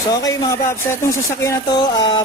So okay mga paps, itong sasakyan na to,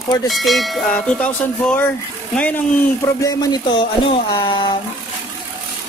Ford Escape 2004. Ngayon ang problema nito,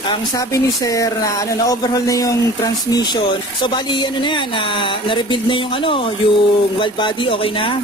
ang sabi ni sir na na overhaul na yung transmission. So bali na yan, na-rebuild na yung yung valve body, okay na.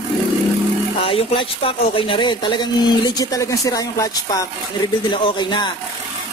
Yung clutch pack okay na rin. Talagang legit talagang sira yung clutch pack. Ni-rebuild nila, okay na.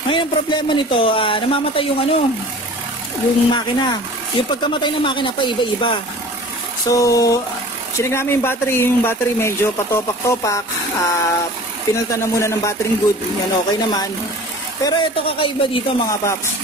Ngayon ang problema nito, namamatay yung yung makina. Yung pagkamatay ng makina pa iba-iba. So, sinag namin yung battery medyo patopak-topak. Pinalitan na muna ng battery good. Yan, okay naman. Pero ito kakaiba dito mga paps.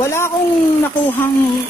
Wala akong nakuhang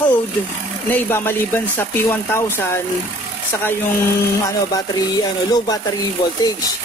code na iba maliban sa P1000 saka yung battery, low battery voltage.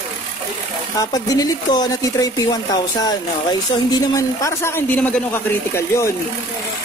Pag dinilit ko, natitira yung P1000. Okay? So, hindi naman, para sa akin, hindi naman ganun ka-critical yun.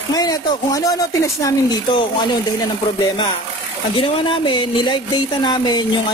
Ngayon ito, kung ano-ano tinest namin dito, kung ano yung dahilan ng problema. Ang ginawa namin, ni-live data namin yung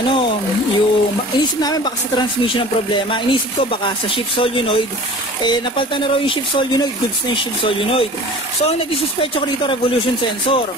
inisip namin baka sa transmission ng problema. Inisip ko baka sa shift solenoid. Napalitan na raw yung shift solenoid, goods na yung shift solenoid. So, ang nag-suspect ko dito, revolution sensor.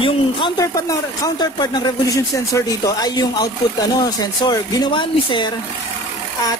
Yung counterpart ng revolution sensor dito ay yung output sensor. Ginawa ni sir,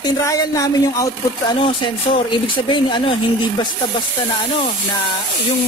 tinrial namin yung output sensor. Ibig sabihin hindi basta-basta na yung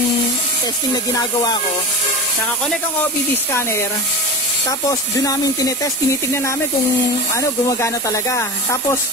testing na ginagawa ko. Nakakonect ang OBD scanner. Tapos doon namin tinetest, tinitingnan namin kung gumagana talaga. Tapos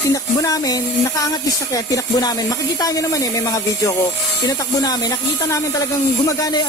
tinakbo namin, nakaangat yung sakyan, tinakbo namin. Makikita nyo naman may mga video ko. Tinatakbo namin, nakikita namin talagang gumagana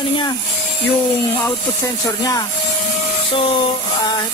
yung output sensor niya. So,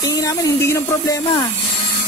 tingin namin hindi yun ang problema.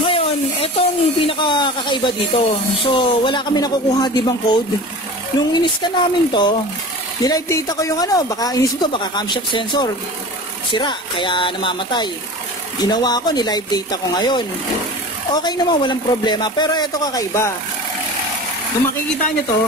Ngayon, itong pinakakaiba dito. So, wala kami nakukuha dibang code. Nung iniskan namin to, nilive data ko yung baka inisip ko baka camshaft sensor sira, kaya namamatay. Ginawa ko, nilive data ko ngayon. Okay naman, walang problema. Pero ito kakaiba. Kung makikita nyo to,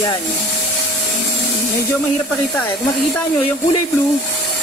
yan. Medyo mahirap pakita Kung makikita nyo, yung kulay blue,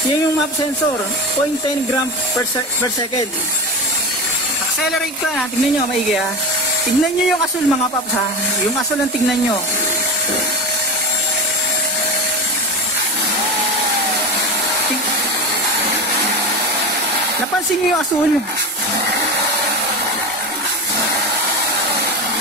yan yung map sensor, 0.10 gram per second. Accelerate ko na, tignan nyo, maigi Tignan nyo yung asul mga paps Yung asul ang tignan nyo. Napansin nyo yung asul.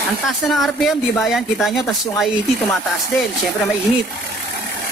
Ang taas na ng RPM, di ba yan? Kita nyo, tas yung IAT tumataas din. Siyempre may init.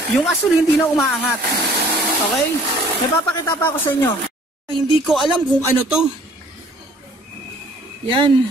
Yung asul hindi na umaangat. Okay? May papakita pa ako sa inyo. Hindi ko alam kung ano to. Yan.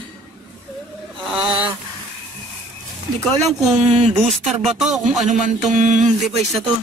Hindi ko alam kung booster ba to, kung ano man tong device na to.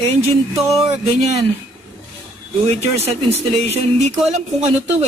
Engine torque, ganyan. Do it yourself installation. Hindi ko alam kung ano to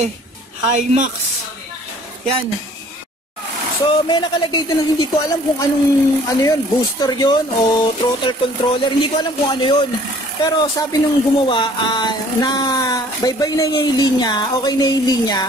Himax. Yan. So may nakalagay ito na hindi ko alam kung anong yun, booster yun o throttle controller. Hindi ko alam kung ano yun. Pero sabi nung gumawa na bye-bye na yung linya, okay na yung linya.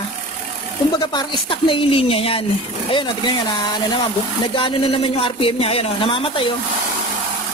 Kumbaga parang stuck na yung linya yan. Ayun tignan nyo na nag-ano na naman yung RPM niya. Ayun namamatay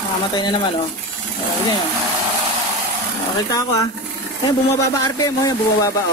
Namamatay na naman Ayun Nakita ko Ayun, bumababa RPM Ayun, bumababa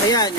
Ayan.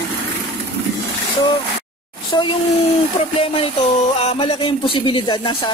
So yung problema nito, malaki yung posibilidad nasa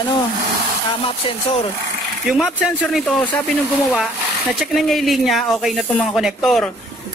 map sensor. Yung map sensor nito, sabi nung gumawa, na-check na niya yung linya, okay na itong mga konektor.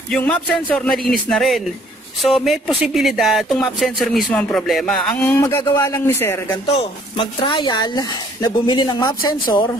Yung map sensor, nalinis na rin. So may posibilidad itong map sensor mismo ang problema. Ang magagawa lang ni sir, ganito, mag-trial na bumili ng map sensor.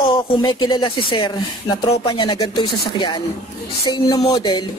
O kung may kilala si sir na tropa niya na ganito yung sasakyan, same na model,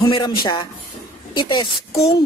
humiram siya, itest kung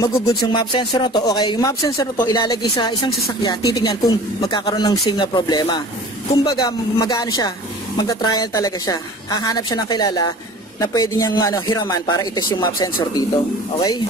maguguds yung map sensor na to. Okay, yung map sensor na to ilalagay sa isang sasakyan, titignan kung magkakaroon ng same na problema. Kumbaga, magta-trial talaga siya. Hahanap siya ng kilala na pwede niyang hiraman para itest yung map sensor dito. Okay?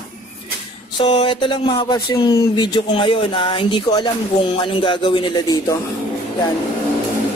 So, ito lang mga paps yung video ko ngayon. Hindi ko alam kung anong gagawin nila dito. Yan.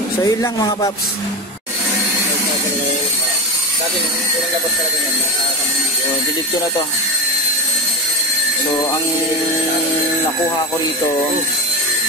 So yun lang mga paps. So delete ko na to. So ang nakuha ko rito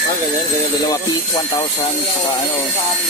ganyan dalawa P1000 saka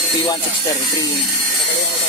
P1633.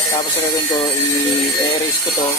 Tapos sa gagawin ko i-erase ko to.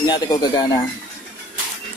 Tingnan ko gagana.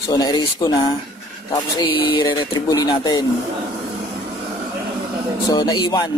So na-erase ko na. Tapos i-retrieve natin. So naiwan.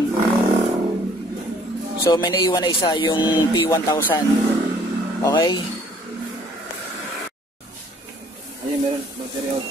So may naiwan na isa yung P1000. Okay? Ayun, meron battery out.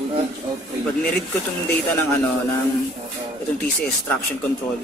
Voltage out. Pag niread ko tong data ng ng itong TCS traction control,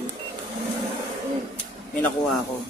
may nakuha ako.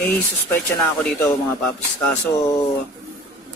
May suspecha na ako dito mga paps. Kaso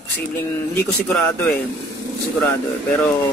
posibleng hindi ko sigurado pero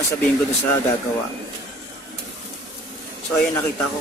sabihin ko doon sa gagawa. So ayan, nakita ko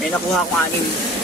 may nakuha akong 6.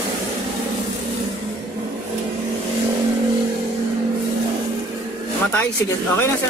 Matay, sige. Okay na sir.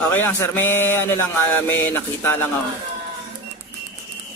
Okay lang sir, may may nakita lang ako.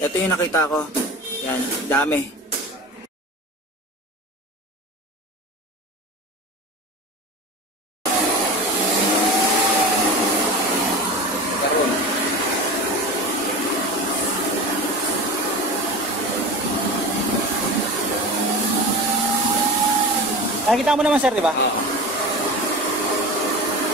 Ito yung nakita ko. Yan, dami. Nakikita mo naman sir, di ba?